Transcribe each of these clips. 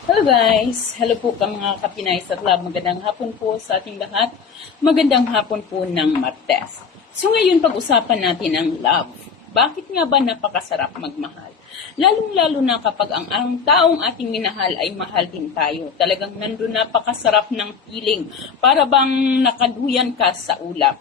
Hello guys! Hello po ka mga kapinay sa club. Magandang hapon po sa ating lahat. Magandang hapon po ng Martes. So ngayon pag-usapan natin ang love. Bakit nga ba napakasarap magmahal? Lalong-lalo na kapag ang taong ating minahal ay mahal din tayo. Talagang nandun napakasarap ng feeling. Para bang nakaduyan ka sa ulap.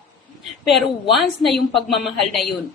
Pero once na yung pagmamahal na yun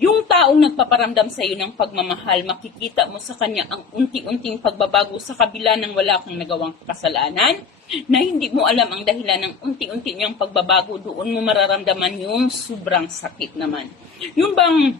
yung taong nagpaparamdam sa iyo ng pagmamahal, makikita mo sa kanya ang unti-unting pagbabago sa kabila ng wala kang nagawang kasalanan, na hindi mo alam ang dahilan ng unti-unti niyang pagbabago, doon mo mararamdaman yung sobrang sakit naman. Yung bang,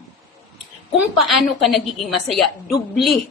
kung paano ka nagiging masaya, dubli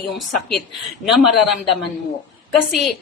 yung sakit na mararamdaman mo. Kasi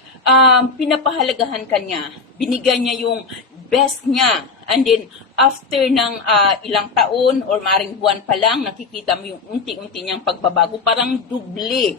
pinapahalagahan ka niya, binigay niya yung best niya, and then after ng ilang taon or maring buwan pa lang, nakikita mo yung unti-unti niyang pagbabago, parang dubli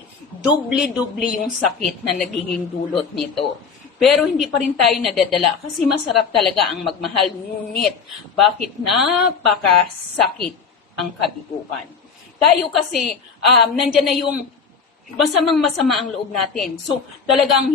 yung sakit na nagiging dulot nito. Pero hindi pa rin tayo nadadala kasi masarap talaga ang magmahal, ngunit bakit napakasakit ang kabiguan? Tayo kasi nandyan na yung masamang-masama ang loob natin. So, talagang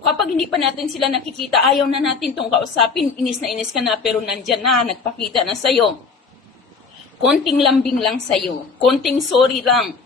kapag hindi pa natin sila nakikita, ayaw na natin itong kausapin, inis na inis ka na, pero nandyan na, nagpakita na sa'yo. Konting lambing lang sa'yo, konting sorry lang,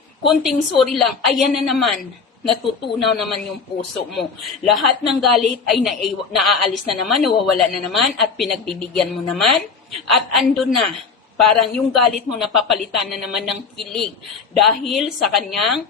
ayan na naman, natutunaw naman yung puso mo. Lahat ng galit ay naaalis na naman, nawawala na naman, at pinagbibigyan mo naman, at andun na. Parang yung galit mo napapalitan na naman ng kilig dahil sa kanyang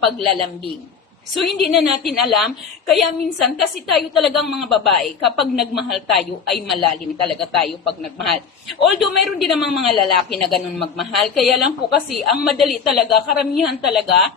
paglalambing. So hindi na natin alam, kaya minsan kasi tayo talagang mga babae, kapag nagmahal tayo ay malalim talaga tayo pag nagmahal. Although mayroon din namang mga lalaki na ganun magmahal, kaya lang po kasi ang madali talaga, karamihan talaga,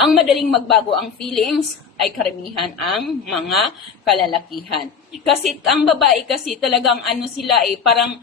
ang madaling magbago ang feelings ay karamihan ang mga kalalakihan. Kasi ang babae kasi talagang sila parang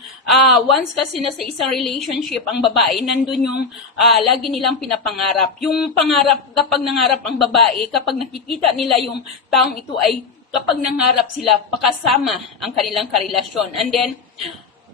once kasi na sa isang relationship ang babae, nandun yung lagi nilang pinapangarap. Yung pangarap, kapag nangarap ang babae, kapag nakikita nila yung taong ito ay kapag nangarap sila, pakasama ang kanilang karelasyon. And then,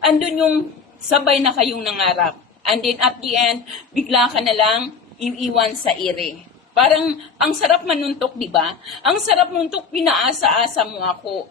andun yung sabay na kayong nangarap. And then at the end, bigla ka na lang iiwan sa ire. Parang, ang sarap manuntok, di ba? Ang sarap manuntok, pinaasa-asa mo ako.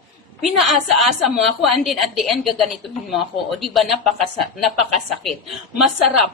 And then at the end, gaganituhin mo ako. O di ba, napakasakit.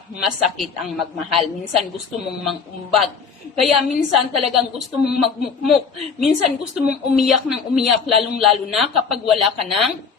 Masakit ang magmahal. Minsan gusto mong mangumbag. Kaya minsan talagang gusto mong magmukmuk. Minsan gusto mong umiyak ng umiyak, lalong-lalo na kapag wala ka ng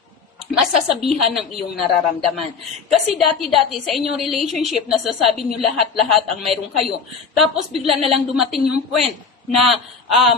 masasabihan ng iyong nararamdaman. Kasi dati-dati sa inyong relationship, nasasabi nyo lahat-lahat ang mayroon kayo. Tapos bigla na lang dumating yung point na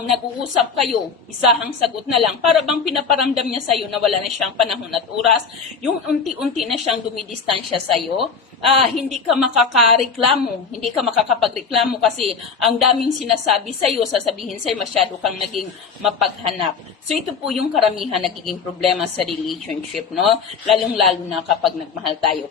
nag-uusap kayo, isahang sagot na lang. Para bang pinaparamdam niya sa'yo na wala na siyang panahon at oras, yung unti-unti na siyang dumidistansya sa'yo, hindi ka makakareklamo, hindi ka makakapagreklamo kasi ang daming sinasabi sa'yo, sasabihin sa'yo masyado kang naging mapaghanap. So ito po yung karamihan nagiging problema sa relationship, no? Lalong-lalo na kapag nagmahal tayo.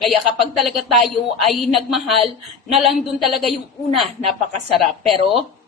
Kaya kapag talaga tayo ay nagmahal, na lang dun talaga yung una, napakasarap. Pero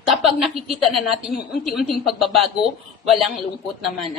kapag nakikita na natin yung unti-unting pagbabago, walang lungkot naman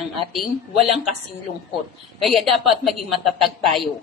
walang kasing lungkot. Kaya dapat maging matatag tayo.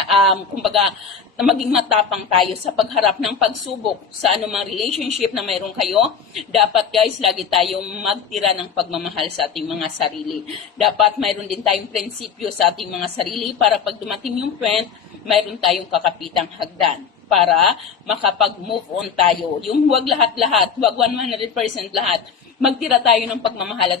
Kumbaga, maging matapang tayo sa pagharap ng pagsubok sa anumang relationship na mayroon kayo. Dapat guys, lagi tayong magtira ng pagmamahal sa ating mga sarili. Dapat mayroon din tayong prinsipyo sa ating mga sarili para pag dumating yung point, mayroon tayong kakapitang hagdan para makapag-move on tayo. Yung huwag lahat-lahat, huwag 100% lahat. Magtira tayo ng pagmamahal at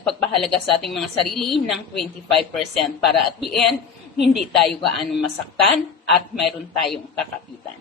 pagpahalaga sa ating mga sarili ng 25% para at the end, hindi tayo gaanong masaktan at mayroon tayong kakapitan.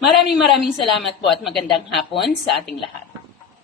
Maraming salamat po at magandang hapon sa ating lahat.